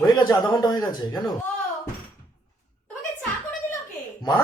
হয়ে গেছে, আধা ঘন্টা হয়ে গেছে। কেন? ও তোমাকে চা করে দিল কে? মা?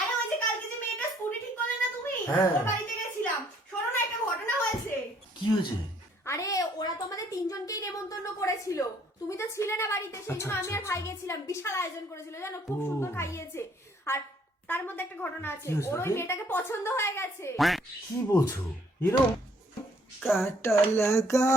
আরে ওই যে কালকে যে মেয়েটা স্কুটি ঠিক করলে না তুমি, হ্যাঁ। ওর বাড়িতে গেছিলাম। শোনো না, একটা ঘটনা হয়েছে। কি হয়েছে? আরে ওরা তো আমাদের তিনজনকেই নেমন্তন্ন করেছিল, তুমি তো ছিলে না বাড়িতে, সেই জন্য আমি আর ভাই গেছিলাম। বিশাল আয়োজন করেছিল জানো, খুব সুন্দর খাইয়েছে। আর তার মধ্যে একটা ঘটনা আছে, কি হয়েছে ওর ওই নাকি? মেয়েটাকে পছন্দ হয়ে গেছে। কি বলছো? এরকম? কাটা লাগা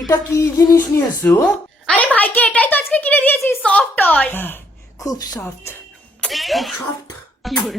এটা কি জিনিস নিয়ে এসছো? আরে ভাইকে এটাই তো আজকে কিনে দিয়েছি, সফট টয়। খুব সফট। সফট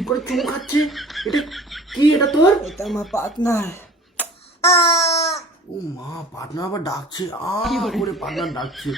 করে চুমু খাচ্ছে। এটা কি? এটা তোর? এটা আমার পার্টনার। ও মা, পার্টনার আবার ডাকছে। করে পার্টনার ডাকছে।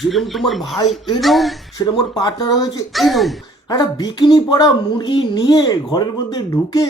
যেরকম তোমার ভাই এরম, সেরকম ওর পার্টনার হয়েছে এরম। একটা বিকিনি পরা মুরগি নিয়ে ঘরের মধ্যে ঢুকে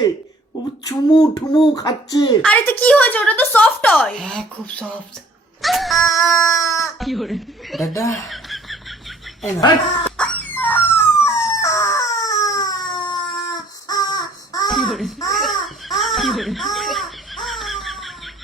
ও চুমু ঠুমু খাচ্ছে। আরে তো কি হয়েছে, ওটা তো সফট টয়। হ্যাঁ খুব সফট। দাদা এই নাও। হ্যাঁ?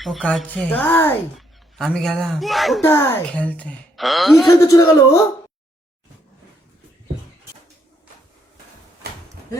ও কাছে তাই? আমি গেলাম কোথায়? খেলতে। কি খেলতে চলে গেল?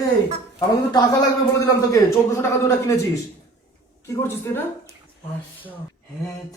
এই, আমার কিন্তু টাকা লাগবে বলে দিলাম তোকে। 1400 টাকা দিয়ে ওটা কিনেছিস। কি করছিস তুই এটা? 500 হেড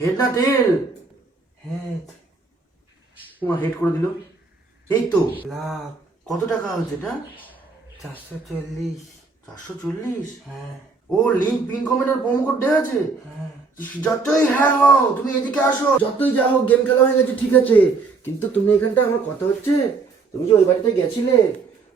হেড না তেল? হেড তোমার হেড করে দিল। এই তো। লাভ কত টাকা হচ্ছে এটা? 440। 440? হ্যাঁ ও, লিঙ্ক পিন কমেন্ট আর প্রোমো কোড দেওয়া আছে। হ্যাঁ যতই হ্যাঁ হও, তুমি এদিকে আসো। যতই যা হোক, গেম খেলা হয়ে গেছে ঠিক আছে, কিন্তু তুমি এখানটা আমার কথা হচ্ছে। তুমি যে ওই বাড়িতে গেছিলে,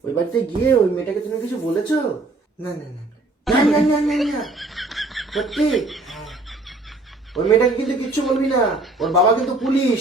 ওই বাড়িতে গিয়ে ওই মেয়েটাকে তুমি কিছু বলেছো? না না না না না না না না, সত্যি? ওই মেয়েটাকে কিন্তু কিচ্ছু বলবি না। ওর বাবা কিন্তু পুলিশ।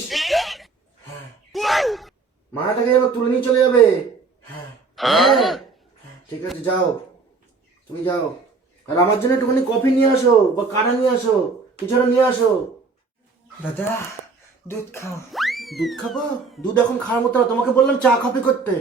মাটাকে এবার তুলে নিয়ে চলে যাবে। হ্যাঁ ঠিক আছে, যাও, তুমি যাও। আর আমার জন্য একটুখানি কফি নিয়ে আসো বা কাঢ়া নিয়ে আসো, কিছু একটা নিয়ে আসো। দাদা দুধ খাও। দুধ খাবো? দুধ এখন খাওয়ার মতো না। তোমাকে বললাম চা কফি করতে।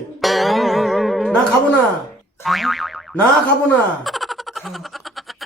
না খাবো না। না খাবো না।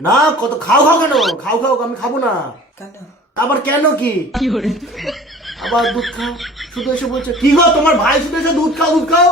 না, কত খাও খাও কেন? খাও খাও, আমি খাবো না। কেন? আবার কেন কি? আবার দুধ খাও শুধু এসে বলছে। কি গো, তোমার ভাই শুধু এসে দুধ খাও দুধ খাও।